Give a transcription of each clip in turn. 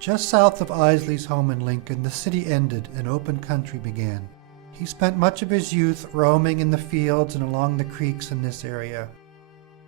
Just south of Isley's home in Lincoln, the city ended and open country began. He spent much of his youth roaming in the fields and along the creeks in this area.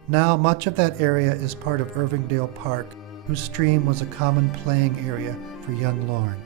Now much of that area is part of Irvingdale Park, whose stream was a common playing area for young Lorne.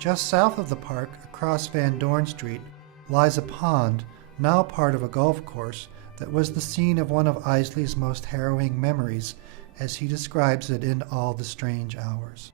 Just south of the park, across Van Dorn Street, lies a pond, now part of a golf course, that was the scene of one of Isley's most harrowing memories, as he describes it in All the Strange Hours.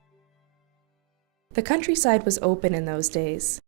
The countryside was open in those days.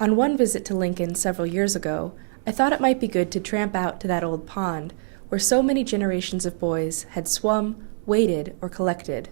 On one visit to Lincoln several years ago, I thought it might be good to tramp out to that old pond where so many generations of boys had swum, waded, or collected.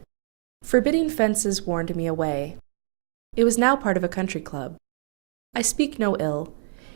Forbidding fences warned me away. It was now part of a country club. I speak no ill.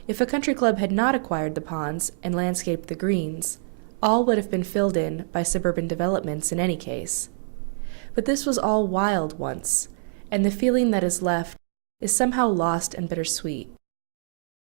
If a country club had not acquired the ponds and landscaped the greens, all would have been filled in by suburban developments in any case. But this was all wild once, and the feeling that is left is somehow lost and bittersweet.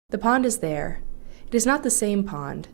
The pond is there. It is not the same pond.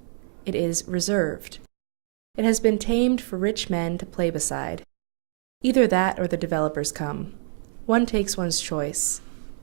It is reserved. It has been tamed for rich men to play beside. Either that or the developers come. One takes one's choice.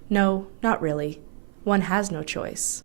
No, not really. One has no choice.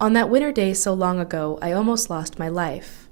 On that winter day so long ago, I almost lost my life.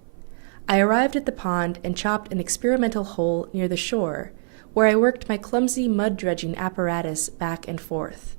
I arrived at the pond and chopped an experimental hole near the shore, where I worked my clumsy mud-dredging apparatus back and forth.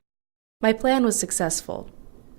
My plan was successful.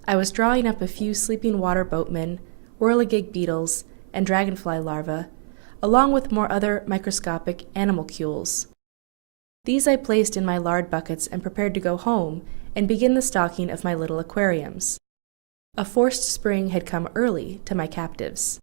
I was drawing up a few sleeping water boatmen, whirligig beetles, and dragonfly larvae, along with more other microscopic animalcules. These I placed in my lard buckets and prepared to go home and begin the stocking of my little aquariums. A forced spring had come early to my captives.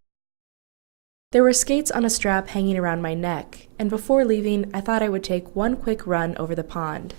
There were skates on a strap hanging around my neck, and before leaving I thought I would take one quick run over the pond.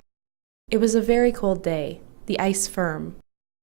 It was a very cold day, the ice firm.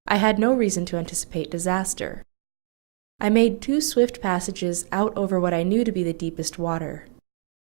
I had no reason to anticipate disaster. I made 2 swift passages out over what I knew to be the deepest water.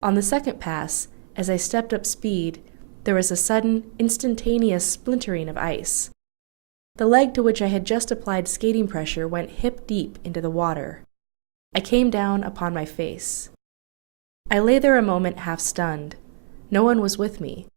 On the second pass, as I stepped up speed, there was a sudden, instantaneous splintering of ice. The leg to which I had just applied skating pressure went hip-deep into the water. I came down upon my face. I lay there a moment half-stunned. No one was with me.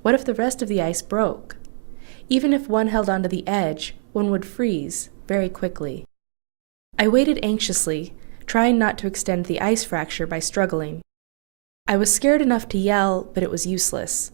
What if the rest of the ice broke? Even if one held onto the edge, one would freeze very quickly. I waited anxiously, trying not to extend the ice fracture by struggling. I was scared enough to yell, but it was useless.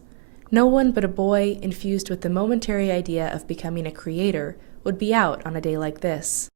No one but a boy infused with the momentary idea of becoming a creator would be out on a day like this.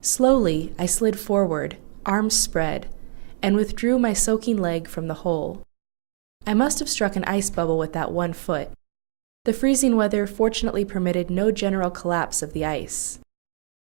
Slowly, I slid forward, arms spread, and withdrew my soaking leg from the hole. I must have struck an ice bubble with that one foot. The freezing weather fortunately permitted no general collapse of the ice.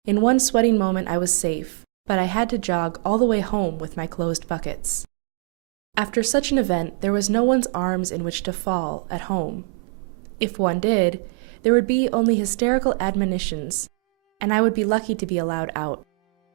In one sweating moment I was safe, but I had to jog all the way home with my closed buckets. After such an event, there was no one's arms in which to fall at home. If one did, there would be only hysterical admonitions, and I would be lucky to be allowed out.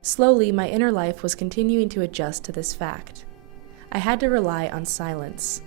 Slowly, my inner life was continuing to adjust to this fact. I had to rely on silence.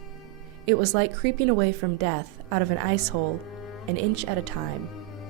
It was like creeping away from death out of an ice hole, an inch at a time.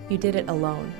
You did it alone.